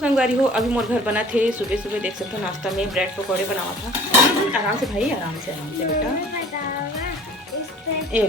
संगवारी हो अभी मोर घर बना थे सुबह सुबह देख सकते हो नाश्ता में ब्रेड पकौड़े बनावा था। आराम से भाई आराम से बेटा। ये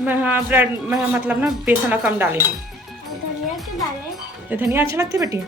मैं हाँ ब्रेड मैं मतलब ना बेसन कम डाले हूँ। धनिया अच्छा लगती बेटी।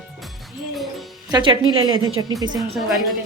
चल चटनी ले लेते चटनी पीसे हम संगवारी वाले।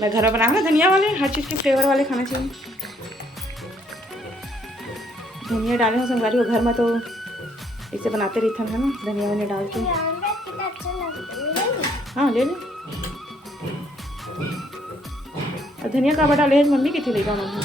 मैं घर में बना ना धनिया वाले हर चीज़ के फ्लेवर वाले खाने चाहिए। धनिया डाले हैं संगवारी को घर में तो इसे बनाते रहते हैं ना धनिया वनिया डाल के। हाँ ले ले। धनिया का डाले है मम्मी की थी लेगा मम्मी।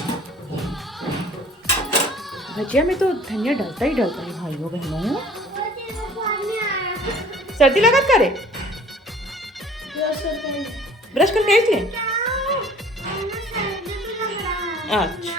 भजिया में तो धनिया डलता ही डलता है भाइयों बहनों। सर्दी लगत करे ब्रश करके इसलिए। अच्छा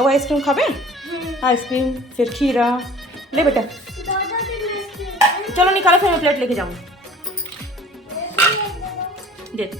वो आइसक्रीम खावे। आइसक्रीम फिर खीरा ले बेटा। चलो निकालो फिर मैं प्लेट लेके जाऊँ। दे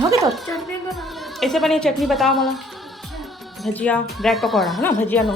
हो गया तो ऐसे बनी चटनी बताओ मला। भजिया ब्रेड पकौड़ा है ना भजिया नो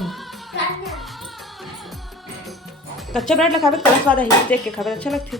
कच्चा ब्रेड लगावे कलर स्वाद है देख के खावे अच्छा लगते।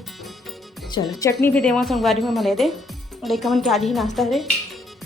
चलो चटनी भी देवा संगवारी में ले दे लेकिन मन के आज ही नाश्ता है।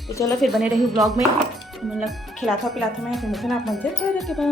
तो चलो फिर बने रही ब्लॉग में मतलब खिलाता पिलाता मैं फिर मुझे ना आप मन से फिर के बाद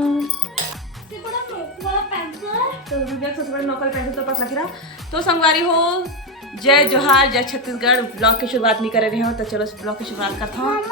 तो सबसे बड़ा नौकर पैसे तो पास रख रहा। तो संगवारी हो जय जोहार जय छत्तीसगढ़। ब्लॉग की शुरुआत नहीं कर रहे हो तो चलो ब्लॉग की शुरुआत करता हूँ।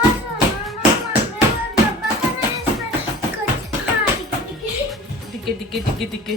दिक्के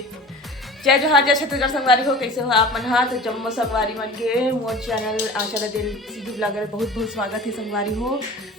जय जोहार जय छत्तीसगढ़ संगवारी हो कैसे हो आप मन। हाँ तो जम्मू संगवारी मन के मोर चैनल आशा दिल सीधू ब्लॉगर बहुत बहुत स्वागत है संगवारी हो।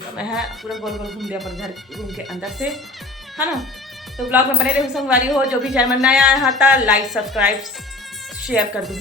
तो मैं है पूरा गोल गोल घूम दिया अपन घर रूम के अंदर से है ना। तो ब्लॉग में बने रहे संगवारी हो जो भी चैनल नया आया था लाइक सब्सक्राइब शेयर कर दो।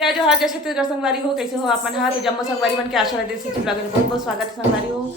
जय जोहार जय छत्तीसगढ़ संगवारी हो कैसे हो आप मन। हाँ तो जम्मू संगवारी मन के आशा दिल सीधू ब्लॉगर बहुत बहुत स्वागत है संगवारी हो।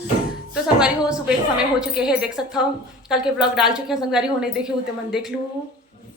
तो संगवारी हो सुबह समय हो चुके हैं देख सकता हूँ कल के ब्लॉग डाल चुके हैं संगवारी हो नहीं देखे हो तो मन देख लूँ।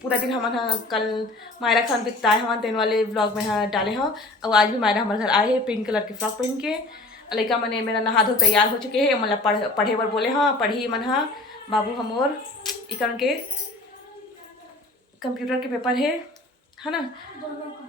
पूरा दिन हम कल मायरा खान बिताए हम दिन वाले ब्लॉग में डाले हैं और आज भी मायरा हमारे घर आए हैं पिंक कलर के फ्रॉक पहन के। लड़का मैंने मेरा नहा धो तैयार हो चुके हैं मतलब पढ़े पर बोले हाँ पढ़ी मन हाँ बाबू हम और इकन के कंप्यूटर के पेपर है ना।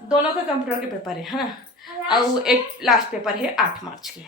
दोनों का कंप्यूटर के पेपर है ना और एक लास्ट पेपर है 8 मार्च के।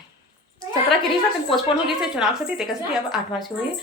17 की रीसा पोस्टपोन हो गई से चुनाव से थी अब 8 मार्च की हुई।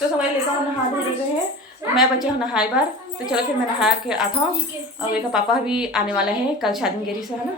तो समय लेकर हम नहा धो रहे हैं मैं बच्चे नहाए बार। तो चलो फिर मैं नहा के आता हूँ और एक पापा भी आने वाला है कल शादी गेरी से है ना।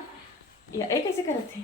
या एक कैसे कर रहे थे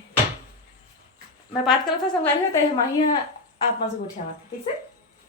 मैं बात कर रहा था संगवारी होता है हमारी आप से उठे आवा थे ठीक से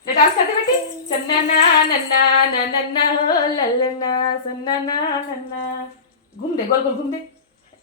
डांस करते बेटी सन्ना ना नन्ना नन्ना ललना सन्ना ना नन्ना घूम दे गोल गोल घूम दे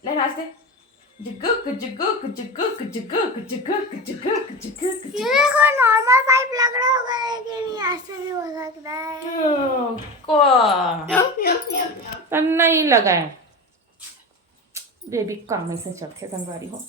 ले नाच दे जिगुक जिगुक जिगुक जिगुक जिगुक जिगुक जिगुक। ये देखो नॉर्मल पाइप लग रहा होगा लेकिन ऐसे भी हो सकता है को नहीं लगा है बेबी काम से चलते संगवारी हो।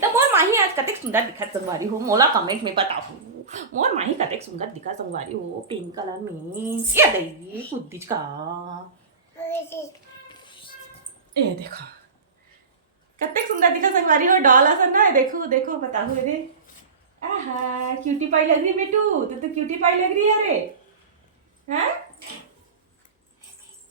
तो मोर माही आज कतेक सुंदर दिखत संगवारी हो मोला कमेंट में बताओ मोर माही कतेक सुंदर दिखा संगवारी हो पिंक कलर में ये दई कुद्दीज का ये देखो कतेक सुंदर दिखा संगवारी हो डॉल असन ना देखो देखो बताओ रे आहा क्यूटी पाई लग रही बेटू तो क्यूटी पाई लग रही है रे हैं।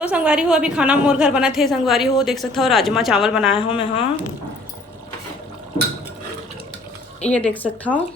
तो संगवारी हो अभी खाना मोर घर बना थे संगवारी हो देख सकता हो राजमा चावल बनाया हूँ मैं। हाँ ये देख सकता हूँ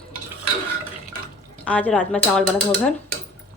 आज राजमा चावल बना था घर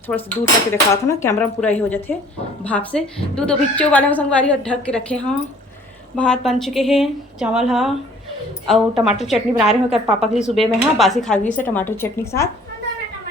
थोड़ा सा दूर करके दिखा था ना कैमरा में पूरा ही हो जाते भाप से दूध भिच्चो वाले हो संगवारी और ढक के रखे हाँ। भात बन चुके हैं चावल हाँ और टमाटर चटनी बना रहे हो कर पापा के लिए सुबह में हाँ बासी खा गई से टमाटर चटनी के साथ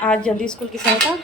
आज जल्दी स्कूल की समय था।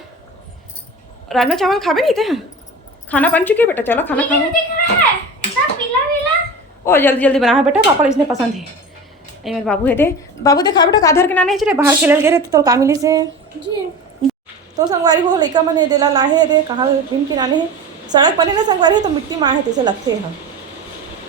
राजमा चावल खावे नहीं थे हाँ खाना बन चुके बेटा चलो खाना खाओ। ओ जल्दी जल्दी बना है बेटा पापा इसने पसंद है ये मेरे बाबू है दे बाबू देखा बेटा काधर के नाने चले बाहर खेल गए रहते तो कामिली से जी। तो संगवारी हो लड़का मन देला लाहे दे कहाँ बिन किनारे है सड़क बने ना संगवारी है तो मिट्टी माँ है तैसे लगते हैं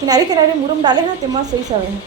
किनारे किनारे मुरुम डाले ना तिम्मा सही सब है।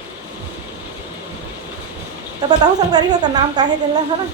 तो बताओ संगवारी हो का नाम का है दिला है ना।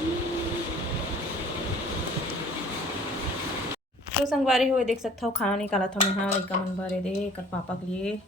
तो संगवारी हो देख सकता हो खाना निकाला था मैं हाँ लड़का मन भरे दे कर पापा के लिए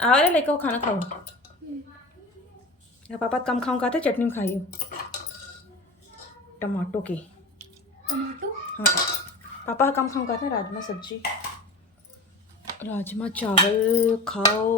आ रहे लड़का खाना खाओ या पापा कम खाऊं खाते चटनी में खाइयो टमाटो की। टमाटो हाँ पापा कम खाऊं खाते राजमा सब्जी राजमा चावल खाओ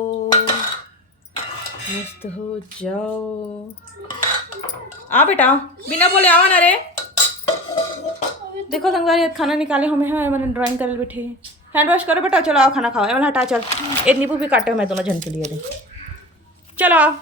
मस्त हो जाओ। आ बेटा बिना बोले आवा ना रे। देखो संगवारी खाना निकाले हमें हैं मैंने ड्राइंग कर बैठे हैंड वॉश करो बेटा। चलो आओ खाना खाओ। एमल हटा चल एक नींबू भी काटे मैं दोनों जन के लिए दे। चलो आओ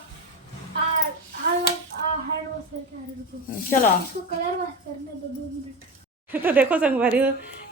चलो आओ। कलर वाश करने दो 2 मिनट। तो देखो संगवारी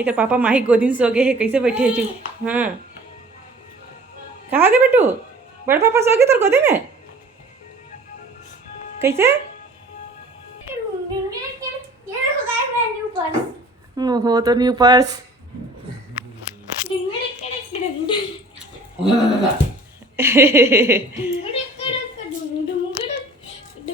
एक पापा माही गोदी में सो गए है कैसे बैठे है चुप। हाँ कहाँ गए बेटू बड़े पापा सो गए तो गोदी में कैसे। ओहो तो न्यू पर्स।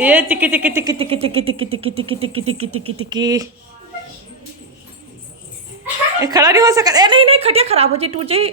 ये टिकी टिकी टिकी टिकी टिकी टिकी टिकी टिकी टिकी टिकी टिकी टिकी खड़ा नहीं हो सका। ए नहीं नहीं खटिया खराब हो जाए टूट जाए।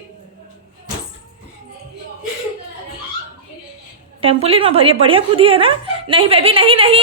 टेम्पोलिन में भरिए बढ़िया खुदी है ना। नहीं बेबी नहीं नहीं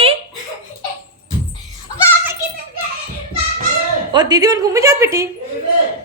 और दीदी उन घूमे जात बेटी।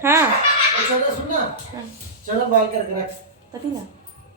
हाँ चलो बाल करके रख कतीला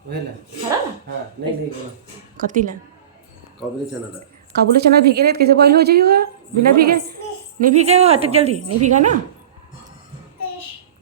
वेला हरा ना। हां नहीं बोला कतीला काबुली चना भीगे रहे कैसे बॉईल हो जाइए बिना भीगे। नहीं भीगे वो हटक जल्दी नहीं भीगा ना।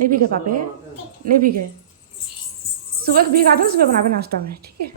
नहीं भीगे पापे नहीं भीगे। सुबह भीगा दो सुबह बनावे नाश्ता में ठीक है।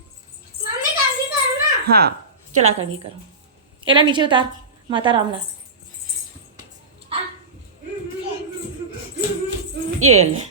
हाँ चला कंघी करो। एला नीचे उतार माता रामला ये ले।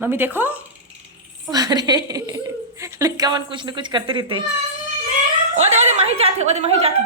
मम्मी देखो अरे लड़का मन कुछ न कुछ करते रहते। ओदे ओदे माही जाते ओदे माही जाते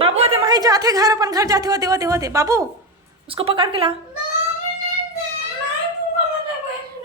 बाबू ओदे माही जाते घर अपन घर जाते ओदे ओदे ओदे बाबू उसको पकड़ के ला।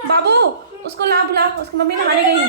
बाबू उसको ला बुला उसकी मम्मी नहाने गई है।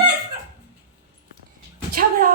झगड़ा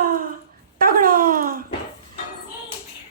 तगड़ा।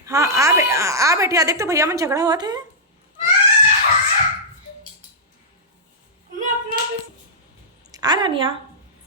हाँ आ बैठिया देख तो भैया मन झगड़ा हुआ थे। आ रानिया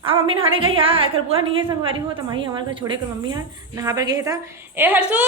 आ मम्मी नहाने गई आ कर बुआ नहीं है संगवारी हो तो माही हमारे घर छोड़े कर मम्मी है नहा पर गए था। ए हर्षू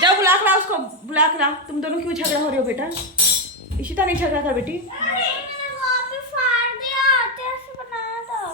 जाओ बुला के ला उसको बुला के ला। तुम दोनों क्यों झगड़ा हो रहे हो बेटा। इशिता नहीं झगड़ा कर बेटी।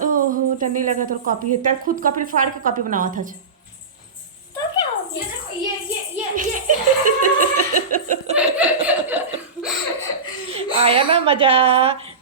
ओहो तो नहीं लगा तो कॉपी है तेरा खुद कॉपी फाड़ के कॉपी बनावा था। तो क्या हो गया देखो ये आया ना मजा।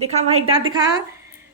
दिखा माही दांत दिखा।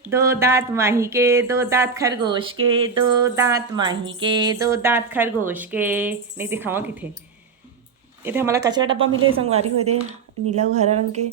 2 दांत माही के 2 दांत खरगोश के 2 दांत माही के 2 दांत खरगोश के। नहीं दिखावा किथे ये थे हमारा कचरा डब्बा मिले संगवारी हो दे नीला हरा रंग के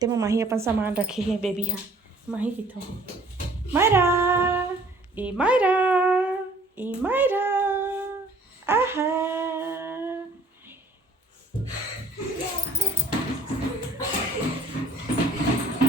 ते में माही अपन सामान रखे हैं बेबी। हाँ माही किथो मायरा ए मायरा ए मायरा आहा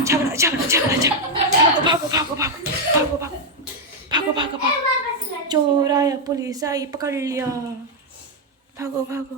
झगड़ा झगड़ा झगड़ा झगड़ा भागो भागो भागो भागो भागो भागो भागो भागो। चोर आया पुलिस आई पकड़ लिया भागो भागो।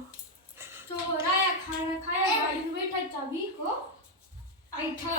चोर आया खाना खाया गाड़ी में बैठा चाबी को आई था।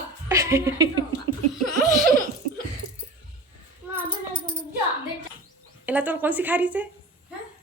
एला तो कौन सिखा रही से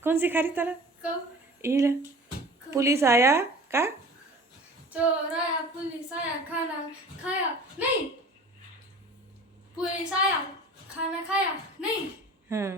कौन सिखा रही तला कब इला पुलिस आया का। चोर आया पुलिस आया खाना खाया नहीं। पुलिस आया खाना खाया नहीं। हाँ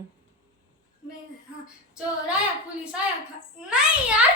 मैं हाँ चोर आया पुलिस आया नहीं यार।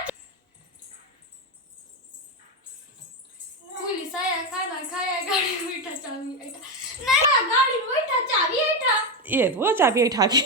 पुलिस आया खाना खाया गाड़ी में बैठा चाबी ऐठा नहीं गाड़ी में बैठा चाबी ऐठा। ये वो चाबी उठा के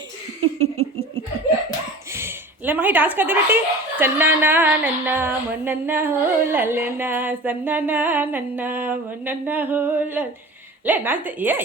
ले माही डांस कर दे बेटी। सन्ना ना नन्ना मनन्ना हो ललना सन्ना ना नन्ना मनन्ना हो लल। ले नाच दे ये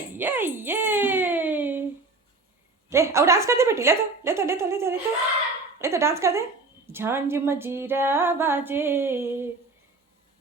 ले अब डांस कर दे बेटी। ले तो डांस कर दे। झांझ मजीरा बाजे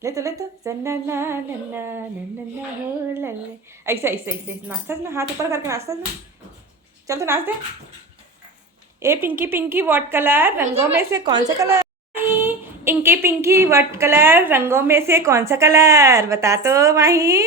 ले तो सन्ना ना नन्ना नन्ना हो लल। ऐसे नाचता ना हाथ ऊपर करके नाचता ना। चल तो नाच दे। ए पिंकी पिंकी व्हाट कलर रंगों में से कौन सा कलर। नहीं इंकी पिंकी व्हाट कलर, रंगों में से कौन सा कलर बता तो Mahi.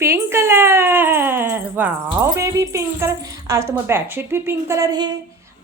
Pink colour, wow baby pink colour. आज तो मेरा बेडशीट भी पिंक कलर है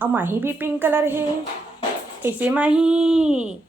और माही भी पिंक कलर है। कैसे माही?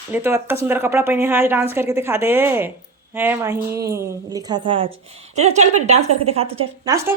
ले तो इतना सुंदर कपड़ा पहने हैं, आज डांस करके दिखा दे। है माही लिखा था आज। चल चल फिर डांस करके दिखा तो, चल नाच तो,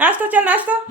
नाच तो, चल नाच तो।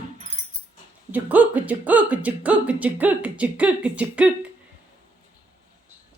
जुगुक जुगुक जुगुक जुगुक जुगुक जुगुक।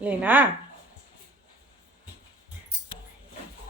लेना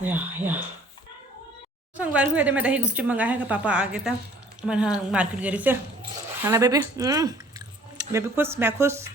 या संगवार हुए थे, मैं दही गुपचुप मंगाया है, पापा आ गए था। मैं हाँ मार्केट गई से, है ना बेबी? बेबी खुश, मैं खुश।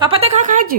पापा तो कहाँ खाए जी?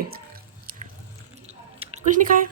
कुछ नहीं खाए।